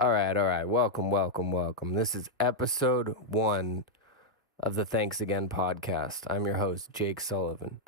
All right, all right. Welcome, welcome, welcome. This is episode 1 of the Thanks Again podcast. I'm your host, Jake Sullivan.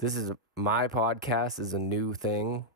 This is my podcast is a new thing,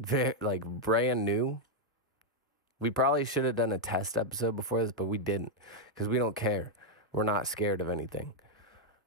very like brand new. We probably should have done a test episode before this, but we didn't because we don't care. We're not scared of anything.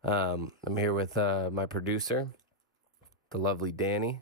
I'm here with my producer, the lovely Danny.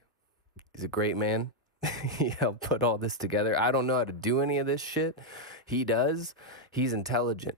He's a great man. He helped put all this together. I don't know how to do any of this shit. He does. He's intelligent.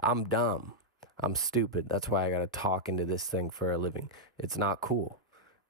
I'm dumb. I'm stupid. That's why I got to talk into this thing for a living. It's not cool.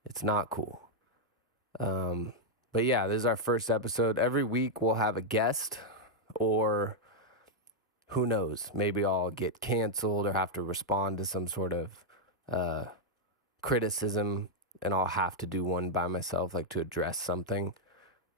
It's not cool. But yeah, this is our first episode. Every week we'll have a guest, or who knows, maybe I'll get canceled or have to respond to some sort of criticism, and I'll have to do one by myself, like to address something.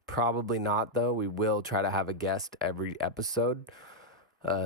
Probably not, though. We will try to have a guest every episode,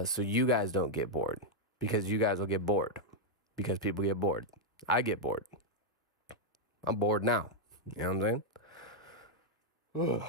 so you guys don't get bored, because you guys will get bored, because people get bored. I get bored. I'm bored now. You know what I'm saying?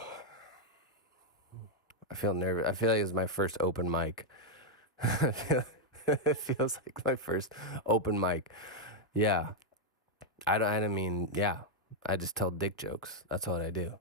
I feel nervous. I feel like it's my first open mic. It feels like my first open mic. Yeah. Yeah. I just tell dick jokes. That's what I do.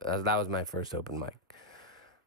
That was my first open mic.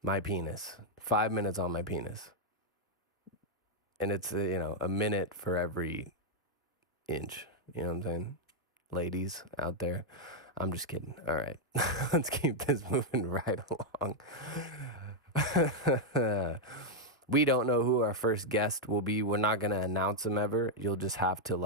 My penis. 5 minutes on my penis. And it's, a minute for every inch. You know what I'm saying? Ladies out there. I'm just kidding. All right. Let's keep this moving right along. We don't know who our first guest will be. We're not going to announce him ever. You'll just have to,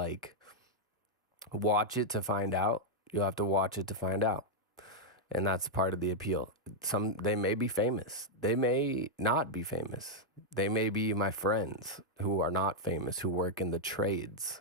watch it to find out. You'll have to watch it to find out. And that's part of the appeal. They may be famous. They may not be famous. They may be my friends who are not famous, who work in the trades,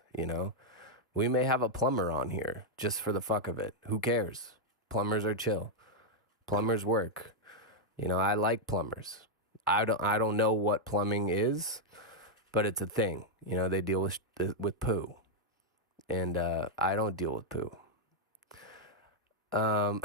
We may have a plumber on here just for the fuck of it. Who cares? Plumbers are chill. Plumbers work. I like plumbers. I don't know what plumbing is, but it's a thing. They deal with poo. And I don't deal with poo. I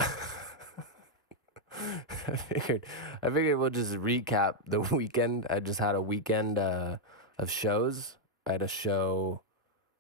figured we'll just recap the weekend. I just had a weekend of shows. I had a show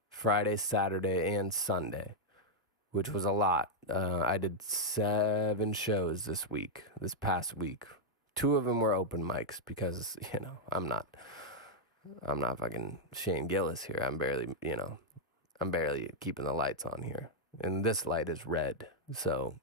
Friday, Saturday, and Sunday, which was a lot. I did 7 shows this past week. 2 of them were open mics because, I'm not fucking Shane Gillis here. I'm barely keeping the lights on here. And this light is red. So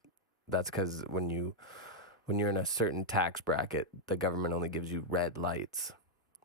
that's because when you're in a certain tax bracket, the government only gives you red lights.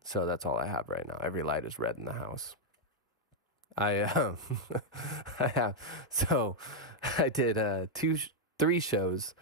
So that's all I have right now. Every light is red in the house. I have. So I did 3 shows.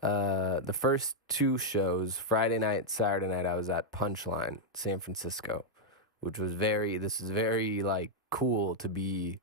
The first 2 shows, Friday night, Saturday night, I was at Punchline, San Francisco, which was this is very cool to be,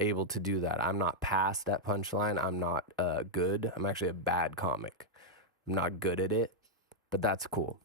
able to do that. I'm not passed at Punchline. I'm not good. I'm actually a bad comic. I'm not good at it, but that's cool.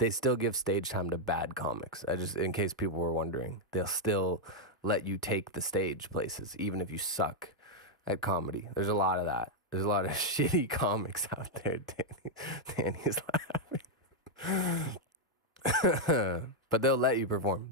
They still give stage time to bad comics. In case people were wondering, they'll still let you take the stage places, even if you suck at comedy. There's a lot of that. There's a lot of shitty comics out there. Danny's laughing. But they'll let you perform.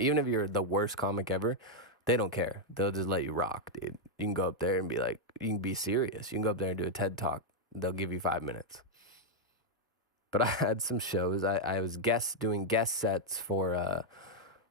Even if you're the worst comic ever, they don't care. They'll just let you rock, dude. You can go up there and be you can be serious. You can go up there and do a TED Talk. They'll give you 5 minutes. But I had some shows. I was doing guest sets for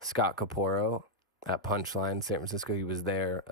Scott Caporo at Punchline, San Francisco. He was there.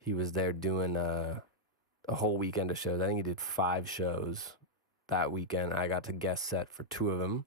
He was there doing a whole weekend of shows. I think he did 5 shows that weekend. I got to guest set for 2 of them.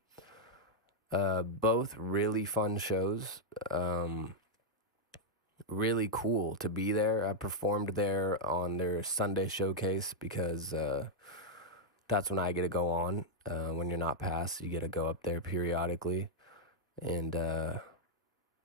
Both really fun shows. Really cool to be there. I performed there on their Sunday showcase because that's when I get to go on. When you're not passed, you get to go up there periodically. And I'm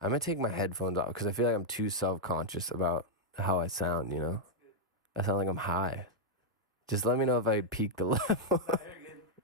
going to take my headphones off because I feel like I'm too self-conscious about how I sound, I sound like I'm high. Just let me know if I peak the level.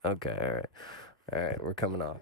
Okay, all right. All right, we're coming off.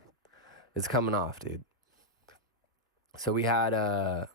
It's coming off, dude. So I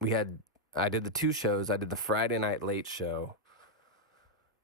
did the 2 shows. I did the Friday night late show.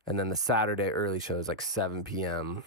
And then the Saturday early show is like 7 p.m.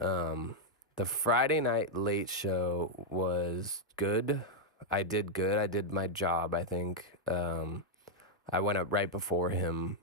Um, the Friday night late show was good. I did good. I did my job, I think. I went up right before him,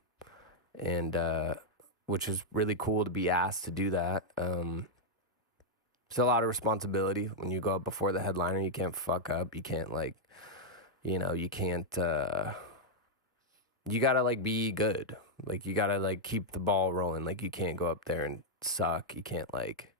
and which was really cool to be asked to do that. It's a lot of responsibility when you go up before the headliner. You can't fuck up. You can't like, you can't. You gotta like be good. Like you gotta like keep the ball rolling. Like you can't go up there and suck. You can't like.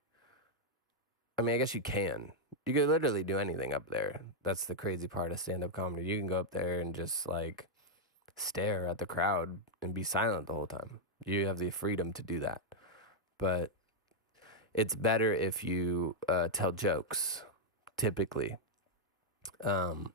I mean, I guess you can. You could literally do anything up there. That's the crazy part of stand-up comedy. You can go up there and just like stare at the crowd and be silent the whole time. You have the freedom to do that. But it's better if you tell jokes, typically. Um,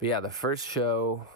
but yeah, the first show,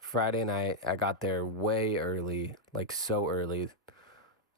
Friday night, I got there way early, like so early,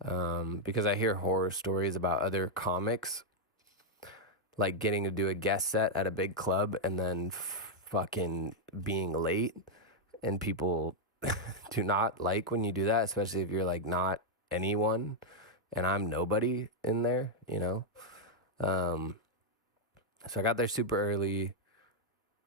because I hear horror stories about other comics, like getting to do a guest set at a big club and then fucking being late. And people do not like when you do that, especially if you're like not anyone and I'm nobody in there, you know? Um, so I got there super early.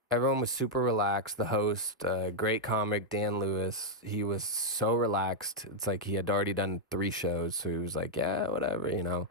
Everyone was super relaxed. The host, great comic, Dan Lewis, he was so relaxed. It's like he had already done 3 shows. So he was like, yeah, whatever, you know?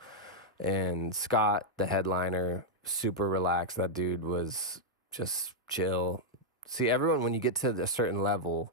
And Scott, the headliner, super relaxed. That dude was just chill. See, everyone, when you get to a certain level,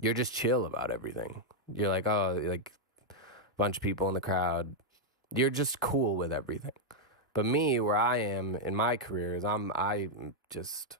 you're just chill about everything. You're like, oh, like a bunch of people in the crowd. You're just cool with everything. But me, where I am in my career is I'm just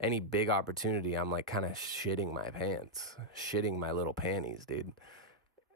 any big opportunity, I'm like kind of shitting my pants, shitting my little panties, dude.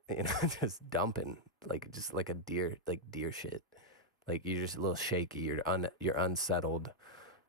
You know, just dumping like just like a deer, like deer shit. Like you're just a little shaky. You're unsettled.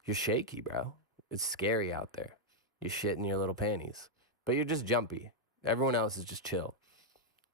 You're shaky, bro. It's scary out there. You're shitting your little panties, but you're just jumpy. Everyone else is just chill.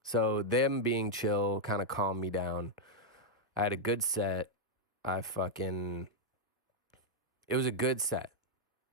So them being chill kind of calmed me down. I had a good set. I fucking. It was a good set.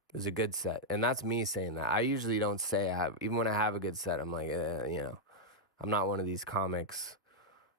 It was a good set, and that's me saying that. I usually don't say I have. Even when I have a good set, I'm like, I'm not one of these comics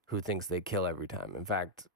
who thinks they kill every time. In fact,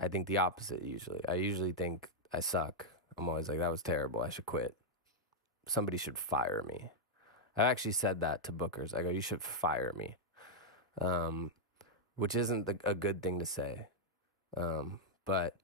I think the opposite usually. I usually think I suck. I'm always like, that was terrible. I should quit. Somebody should fire me. I've actually said that to bookers. I go, you should fire me, um, which isn't a good thing to say. But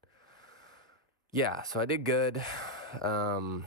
yeah, so I did good. Um,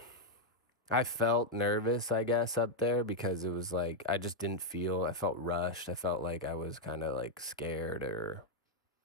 I felt nervous, I guess, up there because it was like I just didn't feel. I felt rushed. I felt like I was kind of like scared, or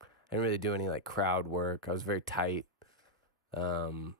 I didn't really do any like crowd work. I was very tight. Um,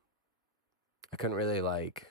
I couldn't really like.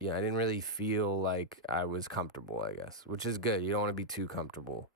Yeah, I didn't really feel like I was comfortable, I guess, which is good. You don't want to be too comfortable.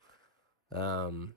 Um,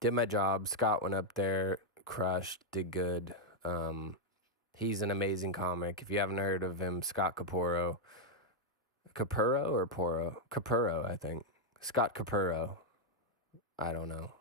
did my job. Scott went up there, crushed, did good. He's an amazing comic. If you haven't heard of him, Scott Capurro. Capurro or Poro? Capurro, I think. Scott Capurro. I don't know.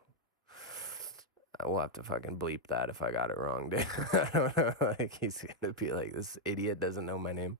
We'll have to fucking bleep that if I got it wrong, dude. I don't know. Like he's gonna be like, this idiot doesn't know my name.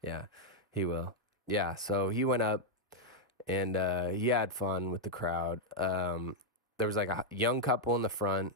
Yeah, he will. Yeah, so he went up and he had fun with the crowd. There was like a young couple in the front.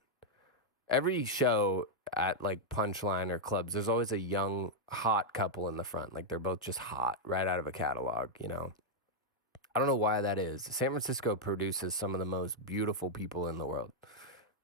Every show at like Punchline or clubs, there's always a young, hot couple in the front. Like they're both just hot right out of a catalog, you know? I don't know why that is. San Francisco produces some of the most beautiful people in the world.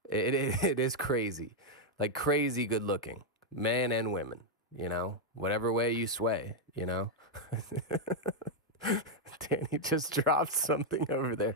It is crazy, like crazy good looking, men and women, you know? Whatever way you sway, you know? Danny just dropped something over there.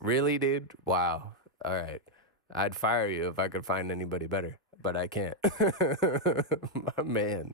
Really, dude? Wow. All right. I'd fire you if I could find anybody better, but I can't. My man.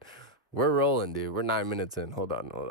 We're rolling, dude. We're 9 minutes in. Hold on, hold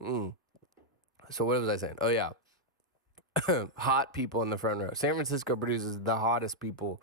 on. So what was I saying? Oh yeah. Hot people in the front row. San Francisco produces the hottest people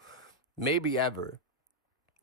maybe ever.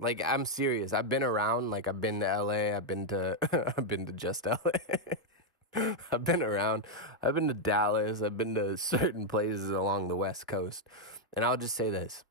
Like I'm serious. I've been around. Like I've been to LA. I've been to I've been to just LA. I've been around. I've been to Dallas. I've been to certain places along the West Coast. And I'll just say this.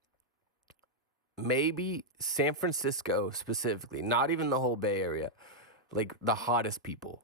Maybe San Francisco specifically, not even the whole Bay Area, like the hottest people.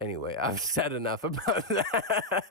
Anyway, I've said enough about that. I've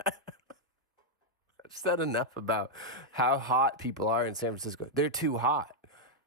said enough about how hot people are in San Francisco. They're too hot.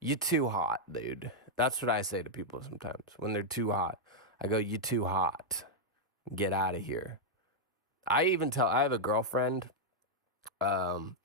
You too hot, dude. That's what I say to people sometimes when they're too hot. I go, you too hot. Get out of here. I have a girlfriend, um,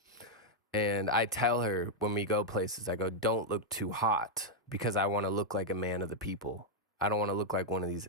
and I tell her when we go places, I go, don't look too hot because I want to look like a man of the people. I don't want to look like one of these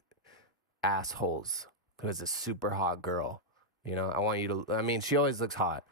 assholes who's a super hot girl. I want you to, I mean, she always looks hot.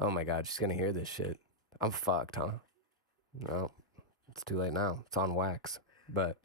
Oh my God, she's going to hear this shit. I'm fucked, huh? No, it's too late now. It's on wax. But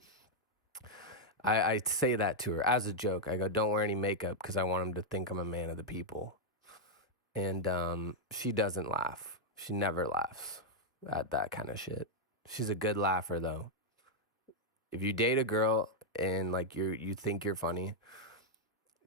I say that to her as a joke. I go, don't wear any makeup because I want him to think I'm a man of the people. And she doesn't laugh. She never laughs at that kind of shit. She's a good laugher though. If you date a girl and like you think you're funny,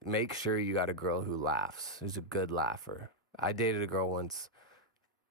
make sure you got a girl who laughs, who's a good laugher. I dated a girl once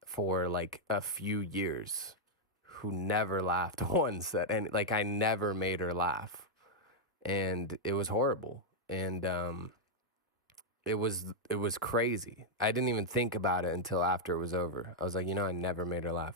for like a few years who never laughed once and like I never made her laugh. And it was horrible. And it was crazy. I didn't even think about it until after it was over. I was like, I never made her laugh.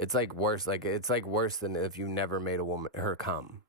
It's like worse. Like it's like worse than if you never made a woman her come.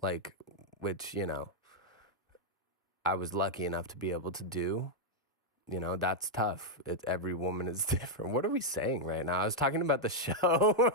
Like, which I was lucky enough to be able to do. That's tough. Every woman is different. What are we saying right now? I was talking about the show.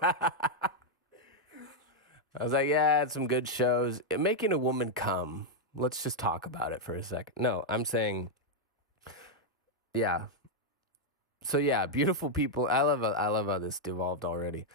I was like, yeah, it's some good shows. Making a woman come. Let's just talk about it for a second. No, I'm saying, yeah. So yeah, beautiful people. I love how this devolved already.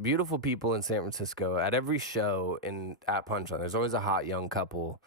Beautiful people in San Francisco. At every show in at Punchline, there's always a hot young couple.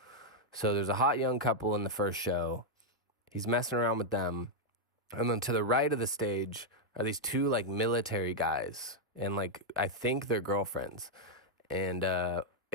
So there's a hot young couple in the first show. He's messing around with them. And then to the right of the stage are these two like military guys. And like I think they're girlfriends. And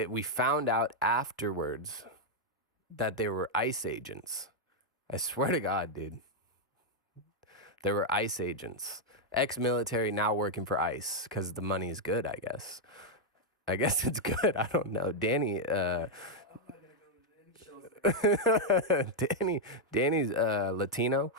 we found out afterwards that they were ICE agents. I swear to God, dude. They were ICE agents. Ex-military, now working for ICE because the money is good, I guess. I guess it's good. I don't know. Danny's Latino,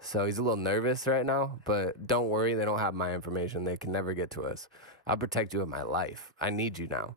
so he's a little nervous right now. But don't worry, they don't have my information. They can never get to us. I'll protect you with my life. I need you now.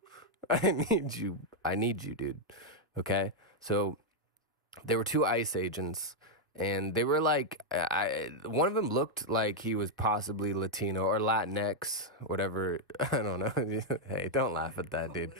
I need you. I need you, dude. Okay? So there were two ICE agents, and they were like, one of them looked like he was possibly Latino or Latinx, whatever. I don't know. Hey, don't laugh at that, dude.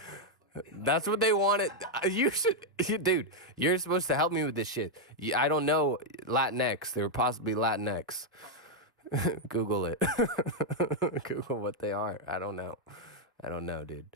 That's what they wanted. Dude, you're supposed to help me with this shit. I don't know Latinx. They were possibly Latinx. Google it. Google what they are. I don't know. I don't know, dude.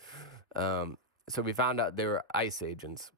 So we found out they were ICE agents.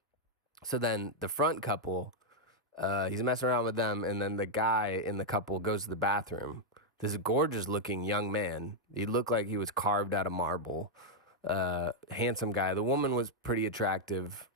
So then the front couple, he's messing around with them, and then the guy in the couple goes to the bathroom. This gorgeous looking young man. He looked like he was carved out of marble. Handsome guy. The woman was pretty attractive.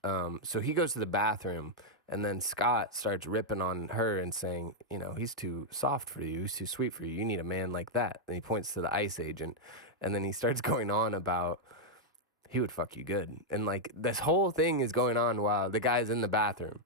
So he goes to the bathroom, and then Scott starts ripping on her and saying, he's too soft for you. He's too sweet for you. You need a man like that. And he points to the ICE agent, and then he starts going on about he would fuck you good. And like this whole thing is going on while the guy's in the bathroom.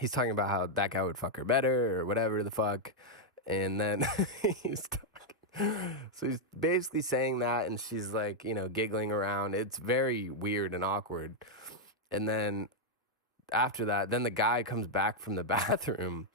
He's talking about how that guy would fuck her better or whatever the fuck. And then he's talking. So he's basically saying that, and she's like, giggling around. It's very weird and awkward. And then after that, then the guy comes back from the bathroom,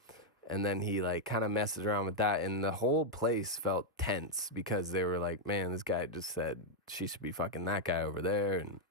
and then he like kind of messes around with that, and the whole place felt tense because they were like, man, this guy just said she should be fucking that guy over there. And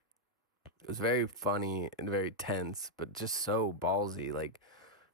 it was very funny and very tense, but just so ballsy. Like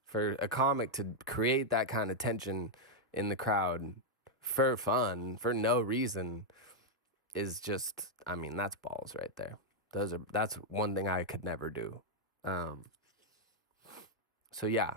for a comic to create that kind of tension in the crowd for fun, for no reason, is just, I mean, that's balls right there. That's one thing I could never do. So yeah.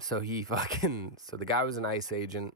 So the guy was an ICE agent.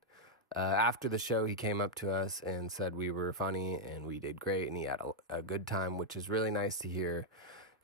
After the show, he came up to us and said we were funny and we did great, and he had a good time, which is really nice to hear.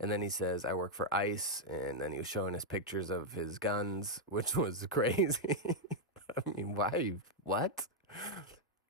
And then he says, I work for ICE, and then he was showing us pictures of his guns, which was crazy. I mean, why? What?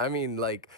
I mean, like,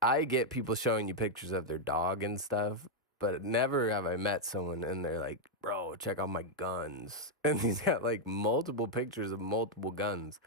I get people showing you pictures of their dog and stuff, but never have I met someone and they're like, bro, check out my guns. And he's got like multiple pictures of multiple guns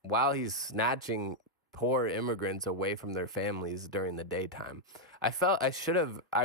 while he's snatching poor immigrants away from their families during the daytime. I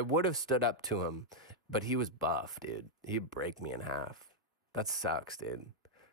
would have stood up to him, but he was buff, dude. He'd break me in half. That sucks, dude.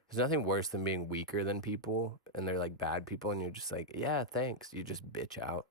There's nothing worse than being weaker than people and they're like bad people and you're just like, yeah, thanks. You just bitch out.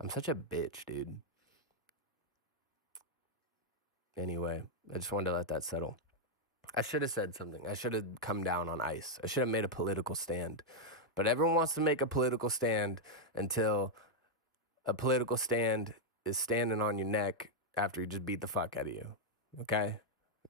I'm such a bitch, dude. Anyway, I just wanted to let that settle. I should have said something. I should have come down on ice. I should have made a political stand. But everyone wants to make a political stand until a political stand is standing on your neck after he just beat the fuck out of you. Okay?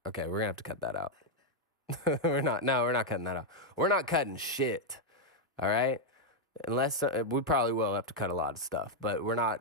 Okay, we're going to have to cut that out. We're not cutting that out. We're not cutting shit. All right? Unless we probably will have to cut a lot of stuff, but we're not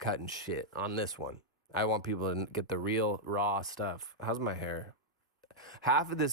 cutting shit on this one. I want people to get the real raw stuff. How's my hair?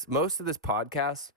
Most of this podcast,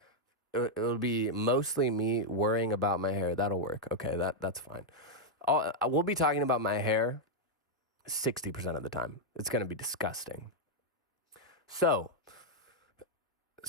it'll be mostly me worrying about my hair. That'll work. Okay, that's fine. We'll be talking about my hair 60% of the time. It's going to be disgusting. So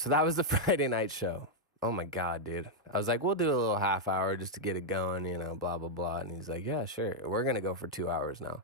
that was the Friday night show. Oh my God, dude. I was like, we'll do a little half hour just to get it going, blah, blah, blah. And he's like, yeah, sure. We're going to go for 2 hours now.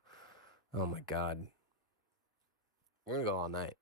Oh my God. We're going to go all night.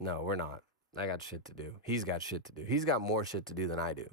No, we're not. I got shit to do. He's got shit to do. He's got more shit to do than I do.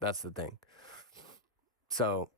That's the thing. So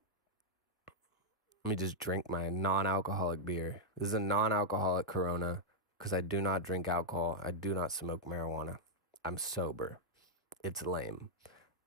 let me just drink my non-alcoholic beer. This is a non-alcoholic Corona because I do not drink alcohol. I do not smoke marijuana. I'm sober. It's lame.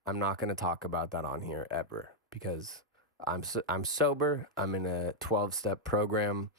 I'm not going to talk about that on here ever because I'm sober. I'm in a 12-step program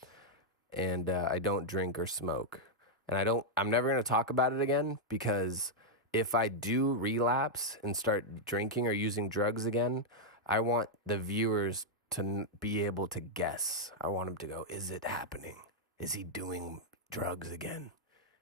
and I don't drink or smoke. And I'm never going to talk about it again because if I do relapse and start drinking or using drugs again, I want the viewers to be able to guess. I want them to go, is it happening? Is he doing drugs again?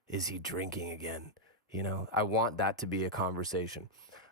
Is he drinking again? I want that to be a conversation.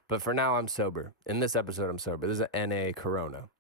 But for now, I'm sober. In this episode, I'm sober. This is an NA Corona.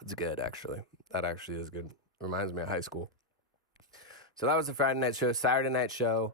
It's good, actually. That actually is good. Reminds me of high school. So that was the Friday night show. Saturday night show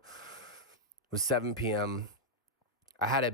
was 7 p.m. I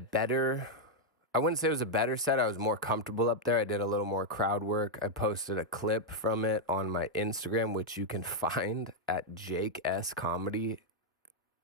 wouldn't say it was a better set. I was more comfortable up there. I did a little more crowd work. I posted a clip from it on my Instagram, which you can find at Jake S Comedy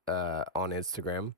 on Instagram.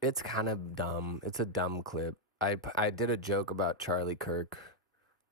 It's kind of dumb. It's a dumb clip. I did a joke about Charlie Kirk.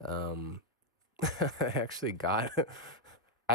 I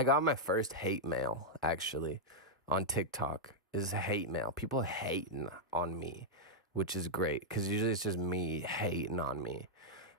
got my first hate mail actually on TikTok. Is hate mail. People hating on me, which is great because usually it's just me hating on me.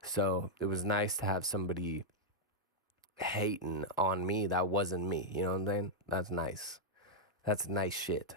So it was nice to have somebody hating on me that wasn't me. You know what I'm saying? That's nice. That's nice shit.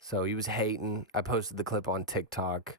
So he was hating. I posted the clip on TikTok.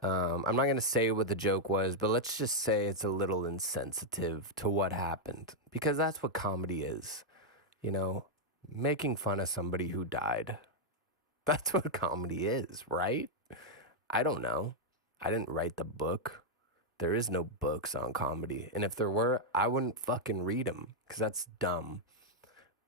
I'm not going to say what the joke was, but let's just say it's a little insensitive to what happened because that's what comedy is, making fun of somebody who died. That's what comedy is, right? I don't know. I didn't write the book. There is no books on comedy. And if there were, I wouldn't fucking read them because that's dumb.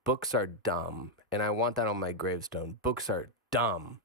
Books are dumb. And I want that on my gravestone. Books are dumb.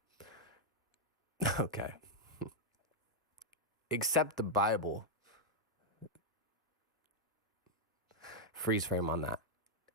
Okay. Except the Bible. Freeze frame on that.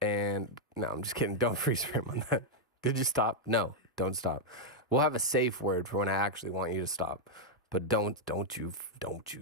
And no, I'm just kidding. Don't freeze frame on that. Did you stop? No, don't stop. We'll have a safe word for when I actually want you to stop. But don't you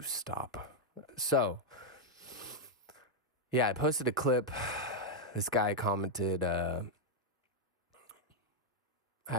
stop. So, yeah, I posted a clip. This guy commented, I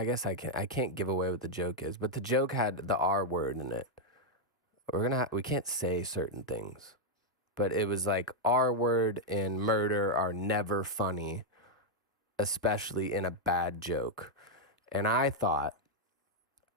guess I can't give away what the joke is, but the joke had the R word in it. We can't say certain things, but it was like R word and murder are never funny, especially in a bad joke. And I thought,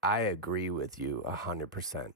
I agree with you 100%.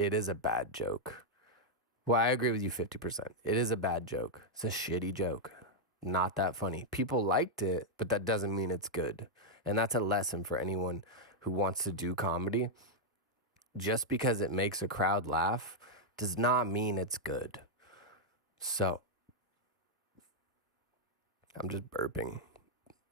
It is a bad joke. Well, I agree with you 50%. It is a bad joke. It's a shitty joke. Not that funny. People liked it, but that doesn't mean it's good. And that's a lesson for anyone who wants to do comedy. Just because it makes a crowd laugh does not mean it's good. So I'm just burping.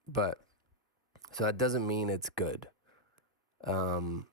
But so that doesn't mean it's good. Um,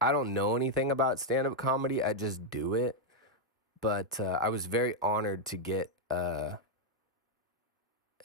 I don't know anything about stand-up comedy. I just do it. But I was very honored to get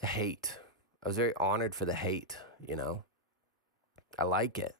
hate. I was very honored for the hate, you know. I like it.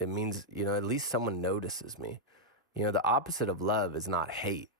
It means, you know, at least someone notices me. You know, the opposite of love is not hate.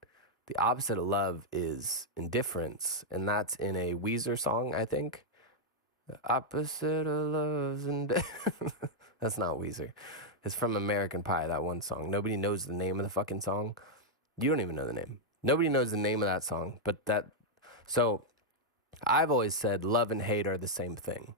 The opposite of love is indifference. And that's in a Weezer song, I think. The opposite of love is indifference. That's not Weezer. It's from American Pie, that one song. Nobody knows the name of the fucking song. You don't even know the name. Nobody knows the name of that song. But that, so I've always said love and hate are the same thing.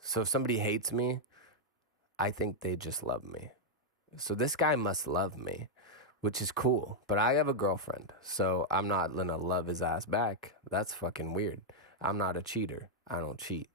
So if somebody hates me, I think they just love me. So this guy must love me, which is cool. But I have a girlfriend, so I'm not gonna love his ass back. That's fucking weird. I'm not a cheater. I don't cheat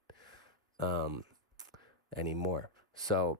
anymore. So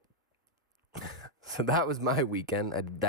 so that was my weekend. I did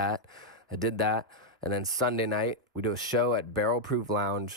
that. And then Sunday night, we do a show at Barrel Proof Lounge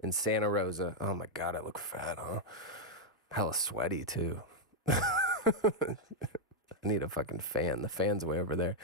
in Santa Rosa. Oh my God, I look fat, huh? Hella sweaty too. I need a fucking fan. The fan's way over there.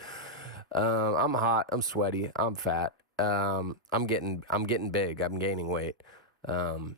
I'm hot. I'm sweaty. I'm fat. I'm getting big. I'm gaining weight. So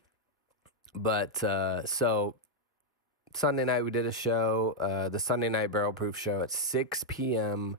Sunday night we did a show, the Sunday night Barrel Proof show at 6 p.m.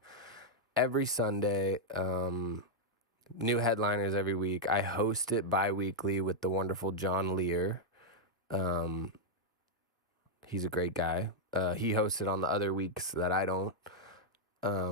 every Sunday. New headliners every week. I host it bi-weekly with the wonderful John Lear. He's a great guy. He hosted on the other weeks that I don't.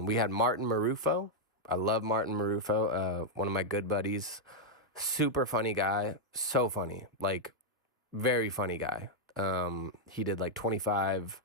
We had Martin Marufo. I love Martin Marufo, one of my good buddies. Super funny guy. So funny. Like, very funny guy. He did like 25.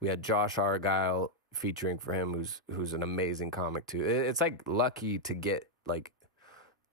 We had Josh Argyle featuring for him, who's an amazing comic too. It's like lucky to get like.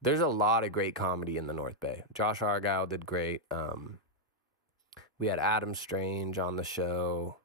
There's a lot of great comedy in the North Bay. Josh Argyle did great. We had Adam Strange on the show.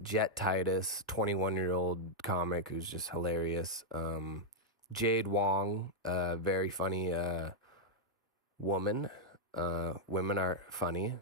Jet Titus, 21-year-old comic who's just hilarious. Jade Wong, very funny woman. Women are funny.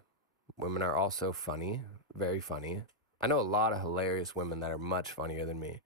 Women are also funny, very funny. I know a lot of hilarious women that are much funnier than me.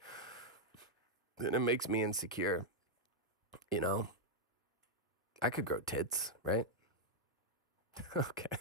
And it makes me insecure. You know, I could grow tits, right? Okay.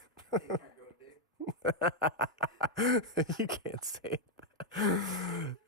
You can't say it.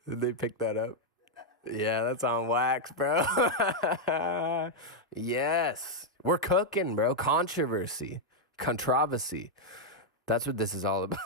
Did they pick that up? Yeah, that's on wax, bro. Yes. We're cooking, bro. Controversy. That's what this is all about.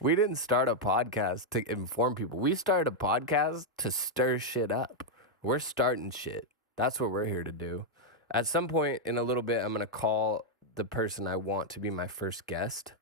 We didn't start a podcast to inform people. We started a podcast to stir shit up. We're starting shit. That's what we're here to do. At some point in a little bit, I'm going to call the person I want to be my first guest.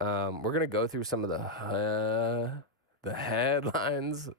We're going to go through some of the headlines.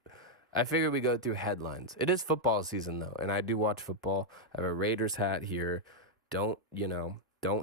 I figure we go through headlines. It is football season, though, and I do watch football. I have a Raiders hat here. Don't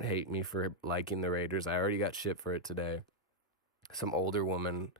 hate me for liking the Raiders. I already got shit for it today. Some older woman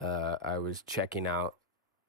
I was checking out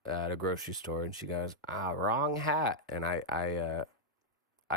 at a grocery store, and she goes, wrong hat. And I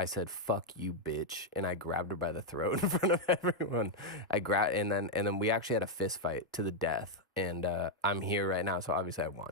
said, fuck you, bitch. And I grabbed her by the throat in front of everyone. And then we actually had a fist fight to the death. And I'm here right now, so obviously I won.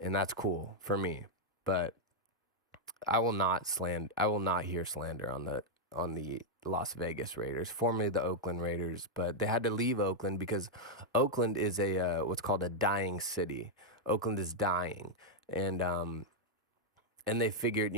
And that's cool for me. But I will not hear slander on the Las Vegas Raiders, formerly the Oakland Raiders, but they had to leave Oakland because Oakland is a what's called a dying city. Oakland is dying, and they figured,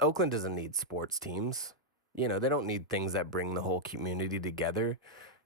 Oakland doesn't need sports teams. They don't need things that bring the whole community together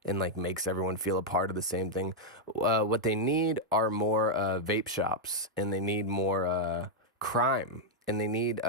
and like makes everyone feel a part of the same thing. What they need are more vape shops, and they need more crime, and they need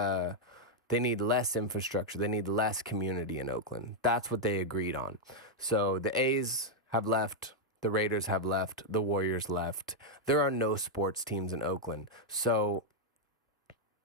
less infrastructure. They need less community in Oakland. That's what they agreed on. So the A's have left. The Raiders have left. The Warriors left. There are no sports teams in Oakland. So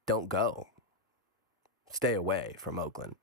don't go. Stay away from Oakland.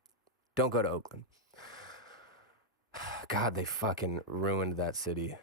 Don't go to Oakland. God, they fucking ruined that city.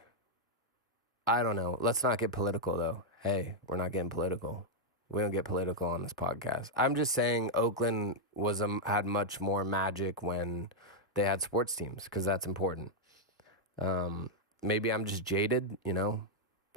I don't know. Let's not get political, though. Hey, we're not getting political. We don't get political on this podcast. I'm just saying Oakland had much more magic when they had sports teams because that's important. Maybe I'm just jaded, you know.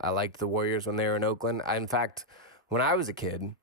I liked the Warriors when they were in Oakland. In fact, when I was a kid,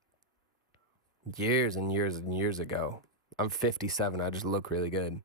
years and years and years ago, I'm 57. I just look really good.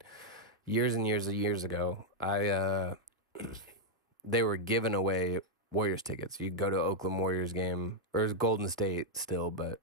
Years and years and years ago, they were giving away Warriors tickets. You go to Oakland Warriors game, or it was Golden State still, but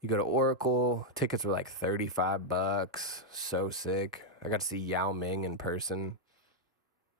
you go to Oracle. Tickets were like $35. So sick. I got to see Yao Ming in person,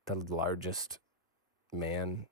the largest man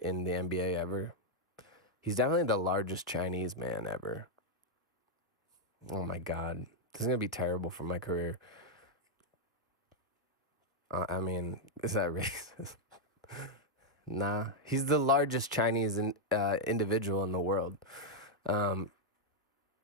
in the NBA ever. He's definitely the largest Chinese man ever. Oh my God. This is going to be terrible for my career. I mean, is that racist? Nah. He's the largest Chinese individual in the world. Um,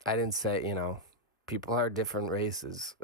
I didn't say, you know, people are different races.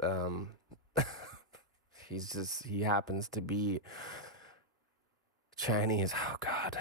He happens to be Chinese. Oh God,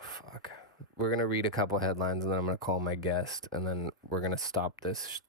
fuck. We're gonna read a couple headlines and then I'm gonna call my guest and then we're gonna stop this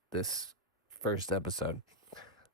first episode.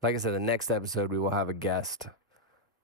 Like I said, the next episode we will have a guest,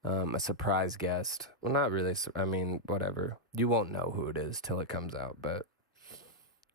a surprise guest. Well, not really. I mean, whatever. You won't know who it is till it comes out. But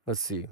let's see.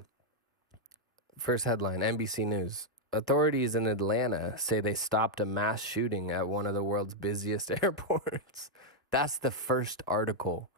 First headline: NBC News. Authorities in Atlanta say they stopped a mass shooting at one of the world's busiest airports. That's the first article.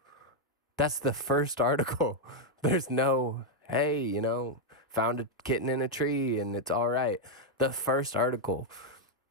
That's the first article. There's no, hey, you know, found a kitten in a tree and it's all right. The first article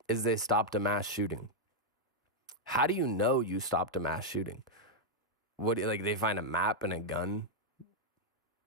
is they stopped a mass shooting. How do you know you stopped a mass shooting? What, like, they find a map and a gun?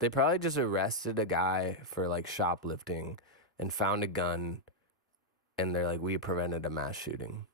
They probably just arrested a guy for like shoplifting and found a gun and they're like, we prevented a mass shooting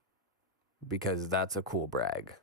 because that's a cool brag.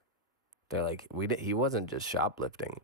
They're like, he wasn't just shoplifting.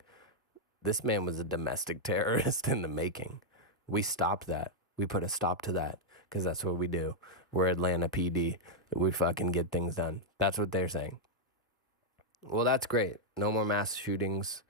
This man was a domestic terrorist in the making. We stopped that. We put a stop to that because that's what we do. We're Atlanta PD. We fucking get things done. That's what they're saying. Well, that's great. No more mass shootings.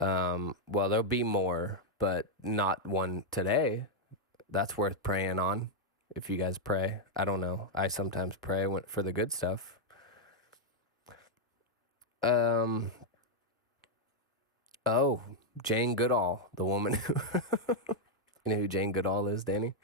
Well, there'll be more, but not one today. That's worth praying on. If you guys pray, I don't know. I sometimes pray for the good stuff. Oh, Jane Goodall, the woman who, you know who Jane Goodall is, Danny?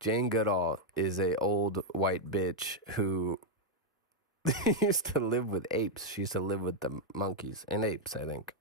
Jane Goodall is a old white bitch who used to live with apes. She used to live with the monkeys and apes, I think.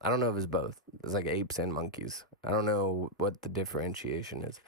I don't know if it's both. It's like apes and monkeys. I don't know what the differentiation is.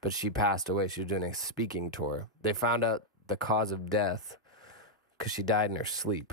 But she passed away. She was doing a speaking tour. They found out the cause of death because she died in her sleep.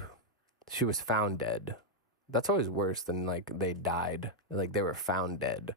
She was found dead. That's always worse than like they died. Like they were found dead.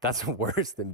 That's worse than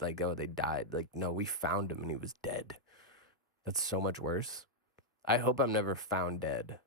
like, oh, they died. Like, no, we found him and he was dead. That's so much worse. I hope I'm never found dead.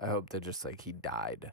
I hope they're just like he died.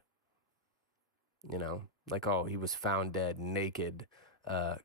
You know, like, oh, he was found dead, naked,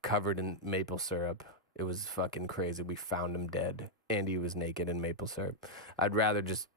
covered in maple syrup. It was fucking crazy. We found him dead and he was naked in maple syrup. I'd rather just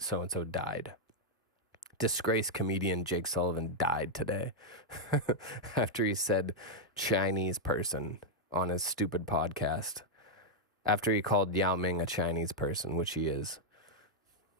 so-and-so died. Disgraced comedian Jake Sullivan died today after he said Chinese person on his stupid podcast. After he called Yao Ming a Chinese person, which he is.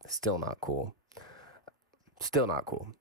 Still not cool. Still not cool.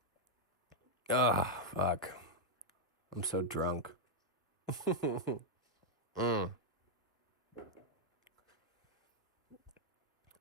Ugh, fuck. I'm so drunk.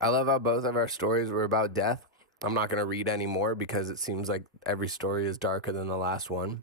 I love how both of our stories were about death. I'm not going to read any more because it seems like every story is darker than the last one.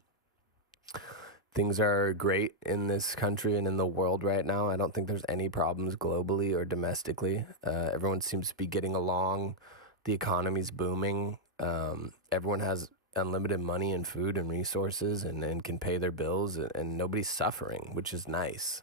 Things are great in this country and in the world right now. I don't think there's any problems globally or domestically. Everyone seems to be getting along. The economy's booming. Everyone has unlimited money and food and resources and can pay their bills and nobody's suffering, which is nice.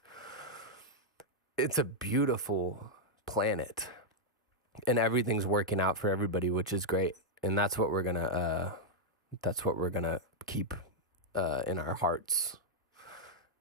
It's a beautiful planet. And everything's working out for everybody, which is great. And that's what we're gonna keep in our hearts,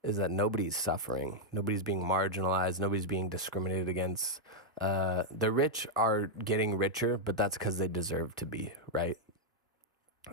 is that nobody's suffering, nobody's being marginalized, nobody's being discriminated against. The rich are getting richer, but that's because they deserve to be, right?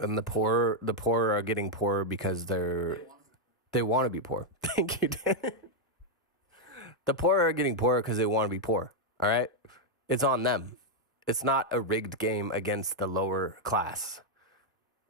And the poor are getting poorer because they want to be poor. Thank you, Dan. The poor are getting poorer because they want to be poor. All right, it's on them. It's not a rigged game against the lower class.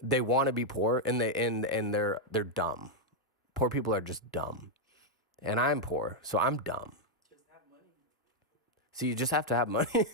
They want to be poor, and they're dumb. Poor people are just dumb, and I'm poor, so I'm dumb. Just have money. So you just have to have money.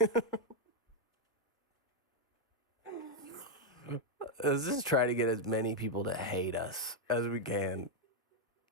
Let's just try to get as many people to hate us as we can.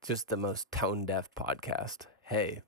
Just the most tone deaf podcast. Hey,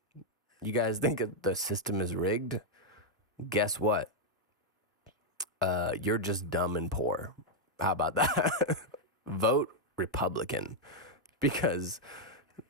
you guys think the system is rigged? Guess what? You're just dumb and poor. How about that? Vote Republican, because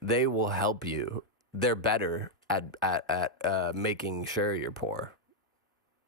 they will help you. They're better at making sure you're poor,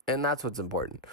and that's what's important.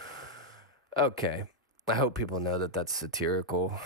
Okay, I hope people know that that's satirical.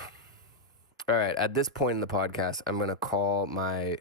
All right, at this point in the podcast, I'm gonna call my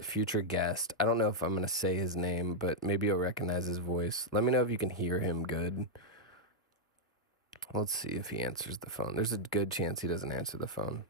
future guest. I don't know if I'm gonna say his name, but maybe you'll recognize his voice. Let me know if you can hear him good. Let's see if he answers the phone. There's a good chance he doesn't answer the phone.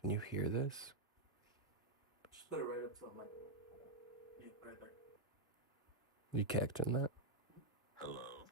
Can you hear this? Just put it right up to the mic. Yeah, right there. You catching that? Hello.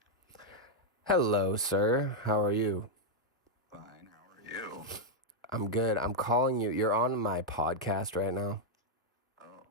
Hello, sir. How are you? Fine. How are you? I'm good. I'm calling you. You're on my podcast right now. Oh.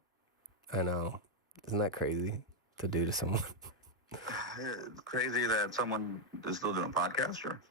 I know. Isn't that crazy to do to someone? It's crazy that someone is still doing podcasts, sure.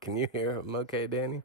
Can you hear him okay, Danny?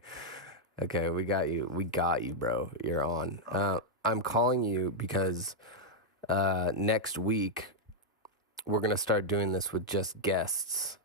Okay, we got you. We got you, bro. You're on. I'm calling you because next week we're going to start doing this with just guests.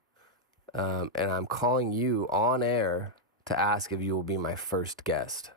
And I'm calling you on air to ask if you will be my first guest.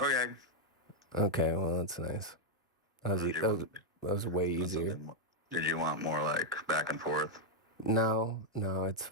Okay. Okay, well, that's nice. That was way easier. Did you want more like back and forth? No, it's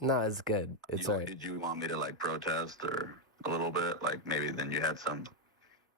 no, it's good. It's all right. Did you want me to like protest or a little bit? Like maybe then you had some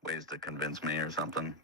ways to convince me or something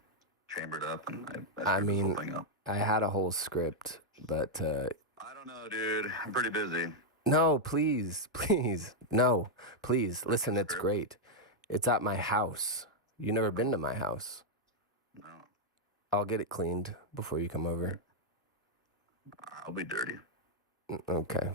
chambered up, and I screwed this whole thing up. I had a whole script, but I don't know, dude. I'm pretty busy. No, please. No, please. Listen, it's great. It's at my house. You never been to my house. No. I'll get it cleaned before you come over. I'll be dirty. Okay.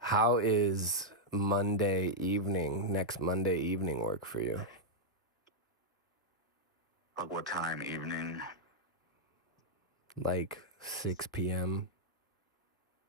How is next Monday evening work for you? Like what time? Evening? Like 6 p.m.,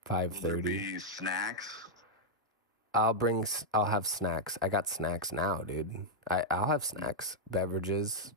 5:30. Will there be snacks? I'll have snacks. I got snacks now, dude. I'll have snacks, beverages.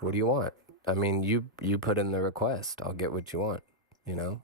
What do you want? I mean, you put in the request. I'll get what you want, you know?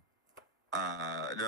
No,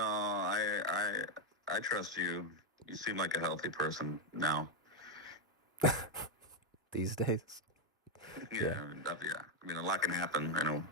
I trust you. You seem like a healthy person now. These days? Yeah. I mean, a lot can happen in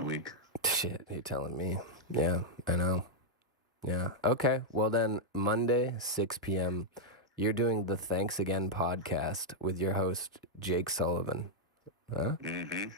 a week. Shit, you're telling me. Yeah, I know. Yeah. Okay. Well, then Monday, 6 p.m., you're doing the Thanks Again podcast with your host, Jake Sullivan. Huh? Mm-hmm.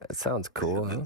That sounds cool, huh?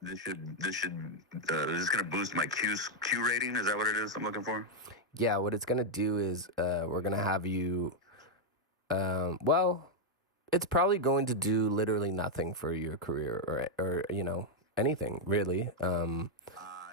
This is going to boost my Q rating. Is that what it is I'm looking for? Yeah. What it's going to do is we're going to have you, well, it's probably going to do literally nothing for your career or you know, anything really.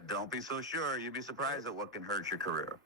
Don't be so sure. You'd be surprised at what can hurt your career.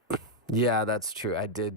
Yeah, that's true. I did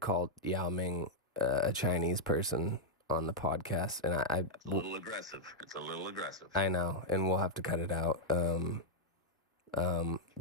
call Yao Ming a Chinese person on the podcast, and That's a little aggressive. It's a little aggressive. I know, and we'll have to cut it out.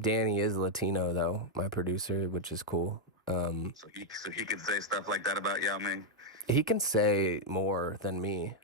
Danny is Latino though, my producer, which is cool. So he can say stuff like that about Yao Ming. He can say more than me,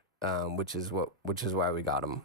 which is why we got him.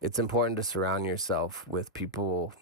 It's important to surround yourself with people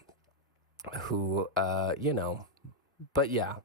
who, you know, but yeah.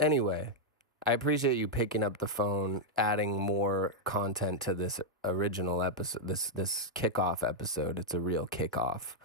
Anyway, I appreciate you picking up the phone, adding more content to this original episode, this kickoff episode. It's a real kickoff.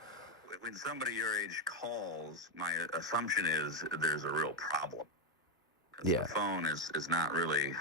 When somebody your age calls, my assumption is there's a real problem. Yeah. The phone is not really.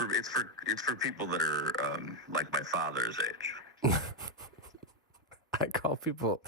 It's for people that are like my father's age. I call people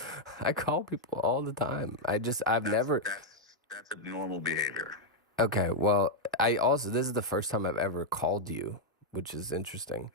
all the time. I've That's never. that's a normal behavior. Okay, well, this is the first time I've ever called you, which is interesting.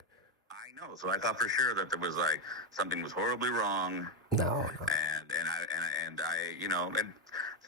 I know. So I thought for sure that there was like something was horribly wrong, No, and I and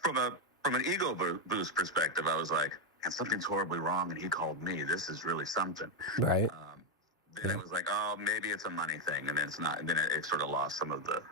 from an ego boost perspective, I was like, and something's horribly wrong, and he called me. This is really something. right? Then it was like, oh, maybe it's a money thing, and it's not. And then it sort of lost some of the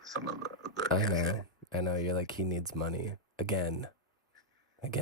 I cachet. know. I know. You're like, he needs money again. Yeah,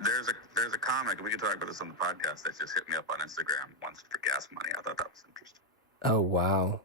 there's a comic. We can talk about this on the podcast that just hit me up on Instagram once for gas money. I thought that was interesting. Oh wow.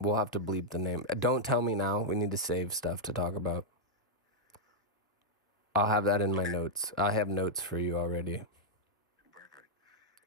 We'll have to bleep the name. Don't tell me now. We need to save stuff to talk about. I'll have that in my notes. I have notes for you already.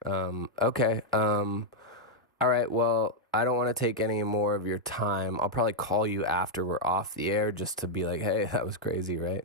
Perfect. Okay. All right. Well, I don't want to take any more of your time. I'll probably call you after we're off the air just to be like, hey, that was crazy, right?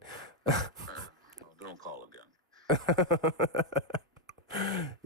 Don't call again.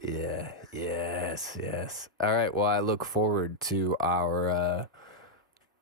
Yeah. Yes. All right. Well, I look forward to our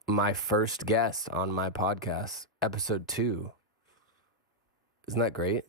my first guest on my podcast, episode 2. Isn't that great?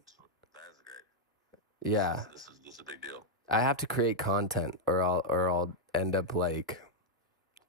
That is great. Yeah. This is a big deal. I have to create content or I'll end up like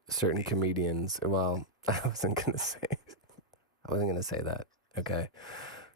certain comedians. Well, I wasn't gonna say that. Okay.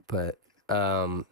But all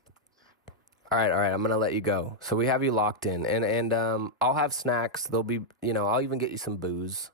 right, I'm gonna let you go. So we have you locked in, and I'll have snacks. There'll be, I'll even get you some booze.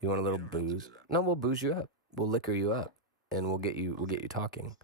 You want a little booze? No, we'll booze you up. We'll liquor you up, and we'll get you talking.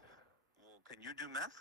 Well, can you do meth?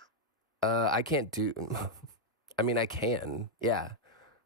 I can't do. I mean, I can. Yeah.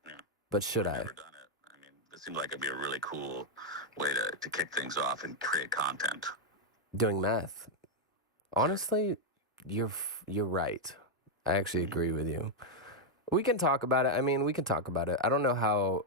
Yeah. But should I've I? never done it. I mean, this seems like it'd be a really cool way to kick things off and create content. Doing meth. Honestly, you're right. I actually agree with you. We can talk about it. I mean, we can talk about it. I don't know how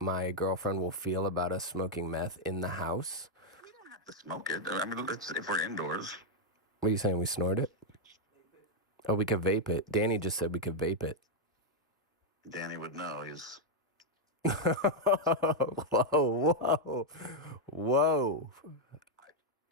my girlfriend will feel about us smoking meth in the house. We don't have to smoke it. I mean, if we're indoors. What are you saying? We snort it? Oh, we could vape it. Danny just said we could vape it. Danny would know. He's Whoa.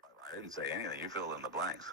I didn't say anything. You filled in the blanks.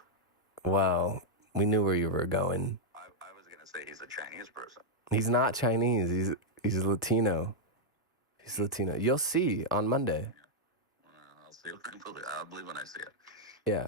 Wow. We knew where you were going. I was gonna say he's a Chinese person. He's not Chinese. He's Latino. He's Latino. You'll see on Monday. I'll see. I'll believe when I see it. Yeah.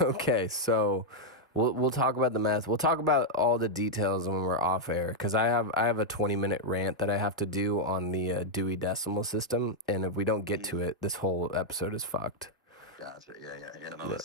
Okay. So we'll talk about the meth. We'll talk about all the details when we're off air because I have a 20-minute rant that I have to do on the Dewey Decimal System, and if we don't get to it, this whole episode is fucked. Gotcha. Yeah. No,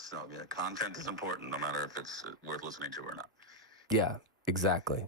content is important, no matter if it's worth listening to or not. Yeah. Exactly.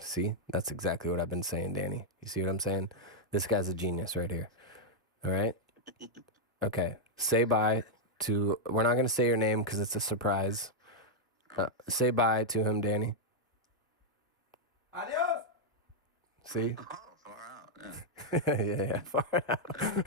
See, that's exactly what I've been saying, Danny. You see what I'm saying? This guy's a genius right here. All right. Okay. Say bye to. We're not gonna say your name because it's a surprise. Say bye to him, Danny. Adios. See? Oh, far out. Yeah. yeah, far out.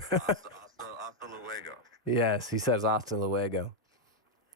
Hasta luego. Yes, he says hasta luego.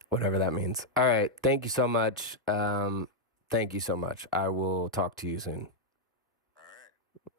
Whatever that means. All right. Thank you so much. Thank you so much. I will talk to you soon.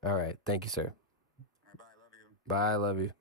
All right. Thank you, sir. Bye. Love you. Bye. I love you.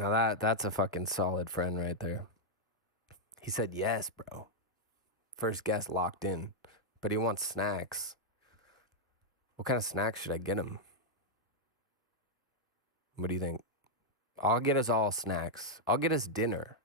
Now that's a fucking solid friend right there. He said yes, bro. First guest locked in. But he wants snacks. What kind of snacks should I get him? What do you think? I'll get us all snacks. I'll get us dinner.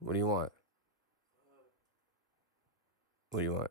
What do you want? What do you want?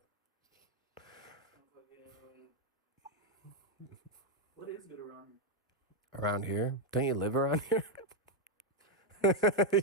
What is good around here? Around here? Don't you live around here?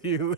you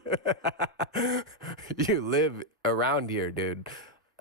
you live around here, dude.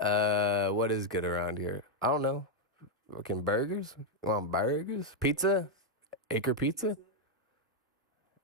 What is good around here? I don't know. Fucking burgers? You want burgers? Pizza? Acre Pizza?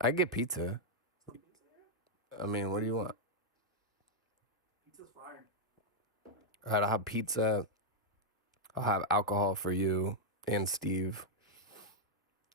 I get pizza. I mean, what do you want? Pizza's fire. All right, I'll have pizza. I'll have alcohol for you and Steve.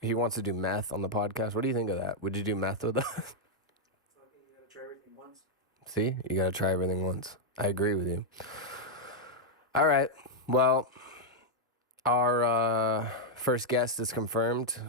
He wants to do meth on the podcast. What do you think of that? Would you do meth with us? You gotta try everything once. See, you got to try everything once. I agree with you. All right. Well, our first guest is confirmed.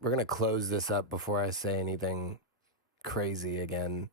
we're gonna close this up before I say anything crazy again.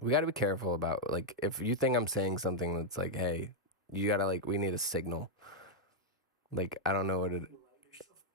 We got to be careful about, like, if you think I'm saying something that's like, hey, you gotta, like, we need a signal. Like, I don't know what it.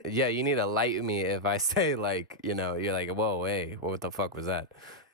Yeah, you need to light me if I say, like, you know, you're like, whoa, hey, what the fuck was that?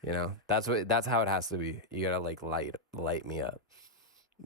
You know, that's how it has to be. You gotta, like, light me up.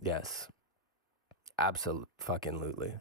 Yes, absolutely, fucking lutely.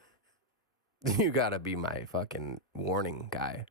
You gotta be my fucking warning guy,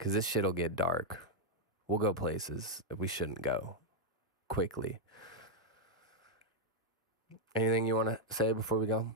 cause this shit'll get dark. We'll go places that we shouldn't go quickly. Anything you want to say before we go?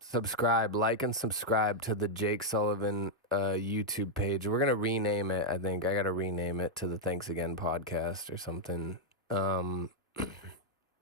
Subscribe, like, and subscribe to the Jake Sullivan YouTube page. We're gonna rename it. I think I gotta rename it to the Thanks Again podcast or something.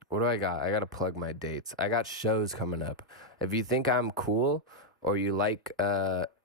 What do I got? I gotta plug my dates. I got shows coming up. If you think I'm cool or you like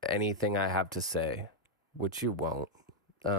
anything I have to say, which you won't, I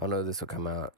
don't know if this will come out.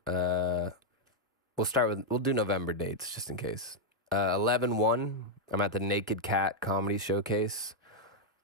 We'll do November dates just in case. 11/1, I'm at the Naked Cat Comedy Showcase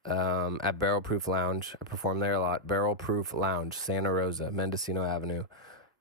at Barrel Proof Lounge. I perform there a lot. Barrel Proof Lounge, Santa Rosa, Mendocino Avenue.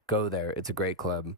Go there. It's a great club.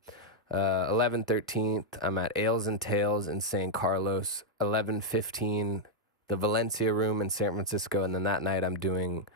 11/13th, I'm at Ales and Tales in San Carlos. 11/15, the Valencia Room in San Francisco. And then that night, I'm doing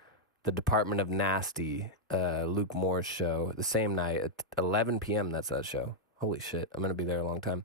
the Department of Nasty, Luke Moore's show. The same night at 11 p.m. That's that show. Holy shit. I'm going to be there a long time.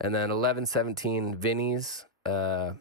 And then 11/17, Vinny's. Oh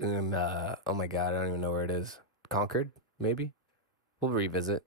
my God, I don't even know where it is. Concord, maybe? We'll revisit.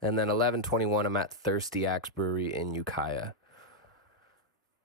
And then 11/21, I'm at Thirsty Axe Brewery in Ukiah.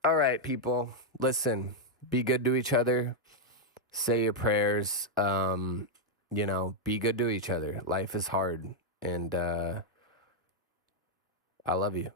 All right, people. Listen, be good to each other. Say your prayers. You know, be good to each other. Life is hard. And I love you.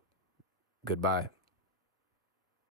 Goodbye.